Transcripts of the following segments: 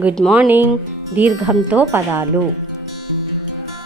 Good morning. దీర్ఘంతో పదాలు: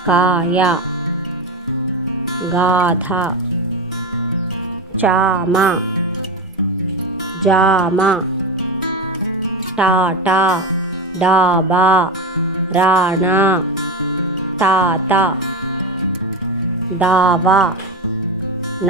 కాయ, గాథ, చామ, జామ, టాటా, డాబా, రాణా, తాత, దావా,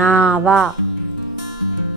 నావ,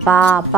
పాప,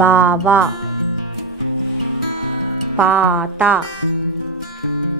బావ, పాత,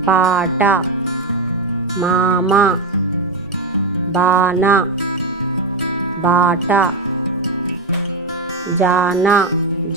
పాట, మామ, బాణ, బాట, జాన,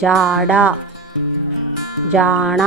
జాడ, జాణ,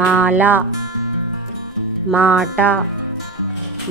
మాల, మాట,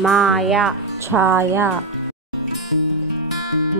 మాయ, ఛాయ,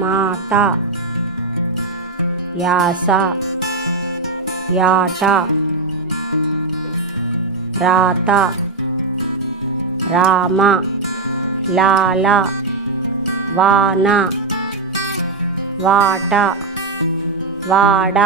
మాత, యాస, యాట, రాత, రామ, లాల, వాన, వాట, వాడ,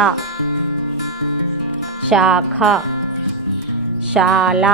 శాఖ, శాల,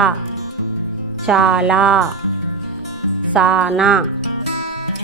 చాలా, సాన,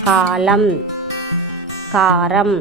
కాలం, కారం,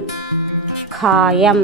ఖాయం,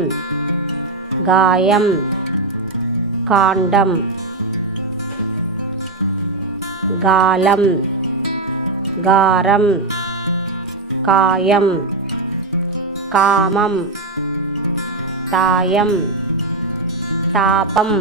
గాయం, కాండం, గాలం, గారం, కాయం, కామం, తాయం, తాపం,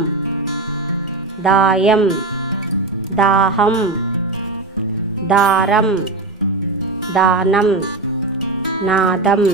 దాయం, దాహం, దారం, దానం, నాదం,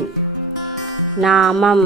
నామం,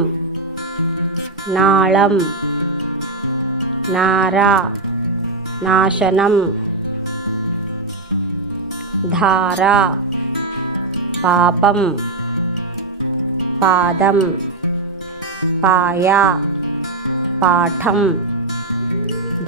నాళం, నార, నాశనం, ధార, పాపం, పాదం, పాయ, పాఠం,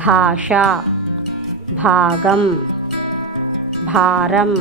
భాష, భాగం, భారం,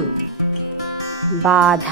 బాధ,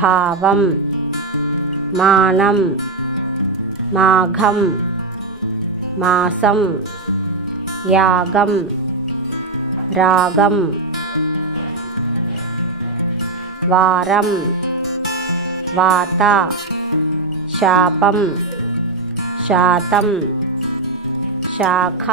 భావం, మానం, మాఘం, మాసం, యాగం, రాగం, వారం, వాత, శాపం, శాతం, శాఖ,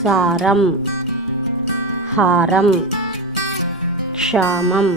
సారం, హారం, క్షామం,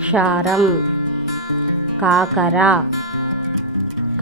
క్షారం, కాకర,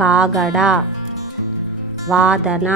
కాగడ, వాదన,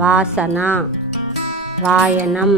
వాసన, వాయనం,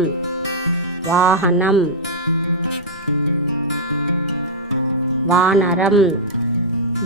వాహనం, వానరం,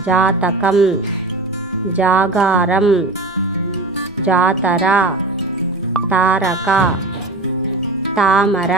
జాతకం, జాగారం, జాతర, తారక, తామర,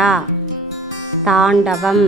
తాండవం,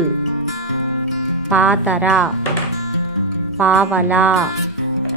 పాతర, పావల,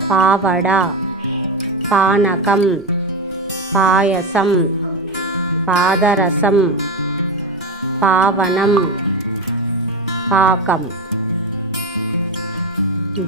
పావడ, పానకం, పాయసం, పాదరసం, పావనం, పాకం.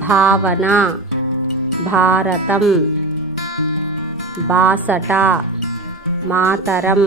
భావన, భారతం, బాసట, మాతరం,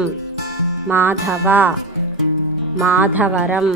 మాధవ, మాధవరం,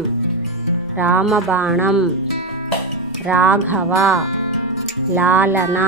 రామబాణం, రాఘవ, లాలన,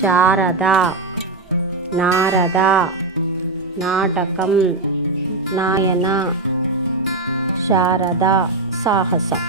శారద, నారద, నాటకం, నాయన, శారద, సాహసం.